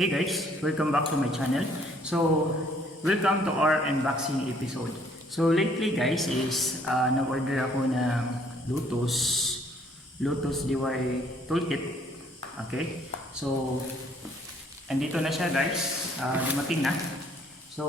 Hey guys, welcome back to my channel. So, welcome to our unboxing episode. So, lately guys is nag-order ako ng LOTUS DIY Toolkit. Okay? So, andito na siya guys. Dumating na. So,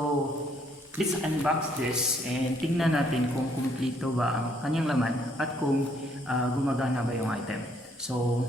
let's unbox this and tingnan natin kung kumpleto ba ang kanyang laman at kung gumagana ba yung item. So,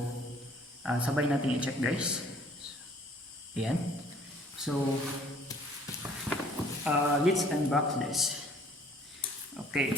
sabay natin i-check guys. Ayan. So, let's unbox this. Okay.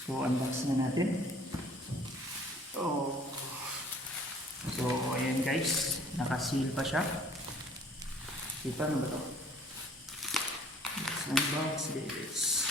So, unbox na natin. So, ayan guys. Naka-seal pa siya. Kita na ba ito? Let's unbox this.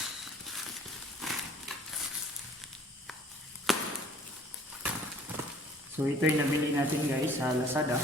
So, ito yung nabili natin guys sa Lazada.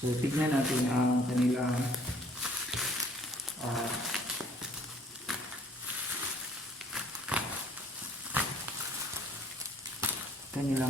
So, tignan natin ang kanilang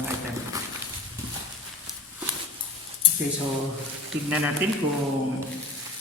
item. Okay, so tignan natin kung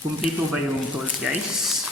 kumpleto ba yung tools guys.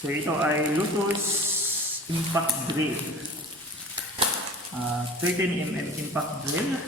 So, ito ay LOTUS Impact Drill. 13mm Impact Drill.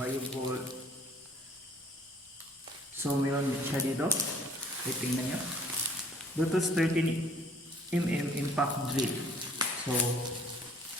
Bio-bolt. So, meron siya dito. Tingnan nyo. LOTUS 13mm Impact Drill. So,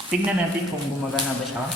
tingnan natin kung gumagana ba siya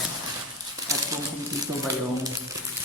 at kung kumpleto ba yung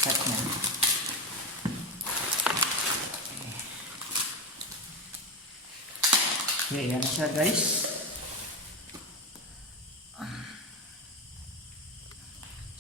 set niya. Okay, yan na siya guys.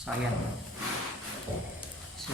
So, ayan. So,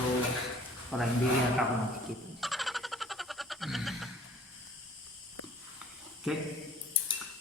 parang hindi yata ako nakikita. Okay.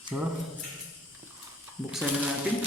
So, buksan na natin.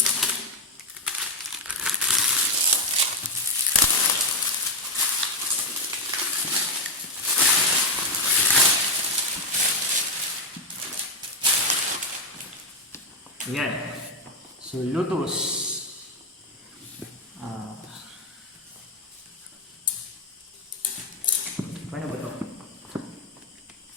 Ayan. So, LOTUS. Paano ba ito?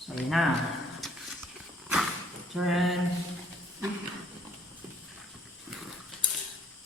So, ayan na. Turn.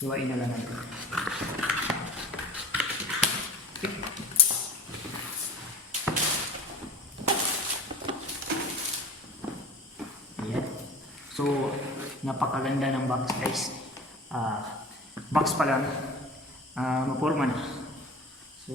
Iwain na lang natin. Okay. Ayan. So, napakaganda ng box guys. Box pa lang. Maporma na. So,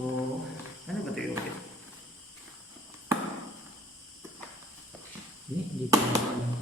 ano ba ito yung okay? Hindi ko alam.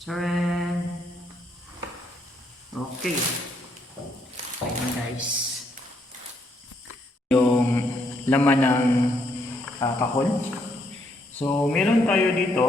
Charan! Okay. Ayan guys. Yung laman ng kahon. So, meron tayo dito.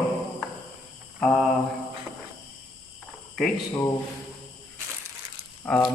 Okay, so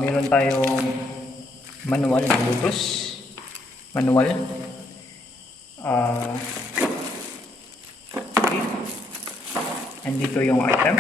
meron tayong manual ng LOTUS. Manual. Okay. And dito yung item.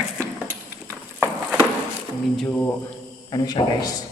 Medyo, ano siya guys.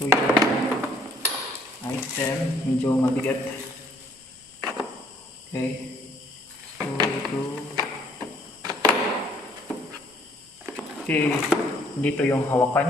So yung item, medyo mabigat. Okay. So ito. Okay, dito yung hawakan.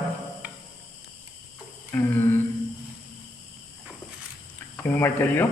Yung martelyo.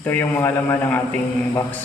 Ito yung mga laman ng ating box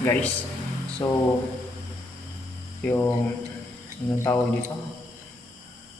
guys. So, yung anong tawag dito?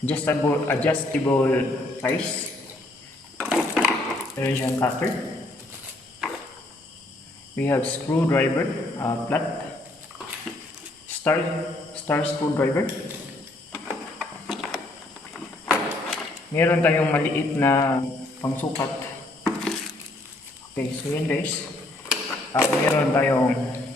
Adjustable size. Meron siyang cutter. We have screwdriver, flat. Star screwdriver. Meron tayong maliit na pangsukat. Okay, so yan guys. Meron tayong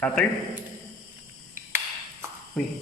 cutter. Uy,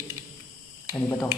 ano ba to?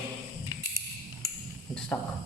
Nag-stuck.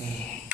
Ay.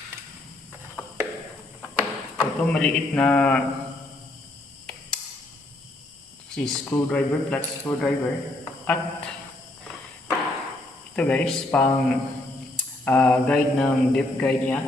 Ito maliit na screwdriver, flat screwdriver. At Ito guys, pang guide ng depth guide niya.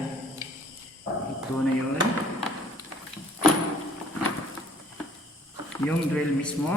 Ito na yun. Yung drill mismo.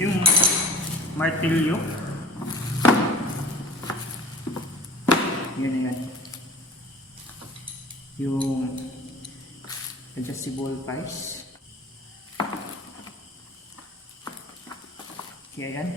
Yung martilyo. Yun na yan. Yung adjustable piece. Kaya yan.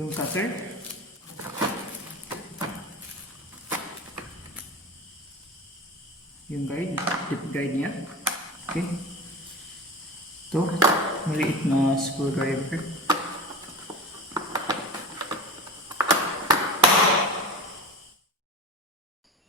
Yung cutter. Yung guide, tip guide niya. Okay. Ito, maliit na screwdriver.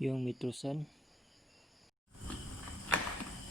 Yung mitrusan.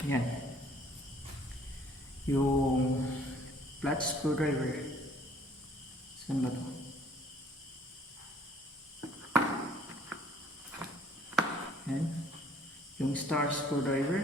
Yan. Yung flat screwdriver. Saan ba ito? Yan. Yung star screwdriver.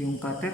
Yung cutter.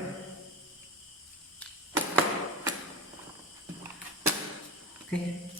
Okay.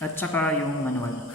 At saka yung manual.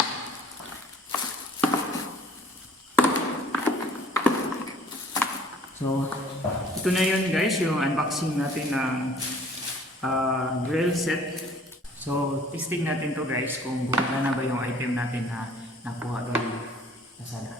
So, ito na yun guys, yung unboxing natin ng drill set. So, testing natin to guys kung gumana ba yung item natin na nakuha doon sa sala.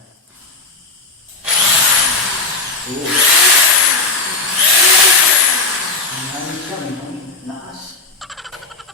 Oh. Ang lamig siya, may lakas.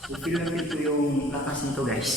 So, feel natin ito yung lakas nito guys.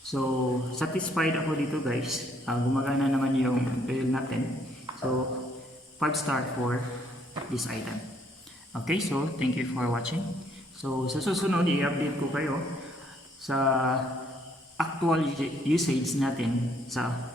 So, satisfied ako dito guys. Gumagana naman yung drill natin. So, 5 star for this item. Okay, so thank you for watching. So, sa susunod, i-update ko kayo sa actual usage natin sa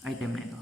item na ito.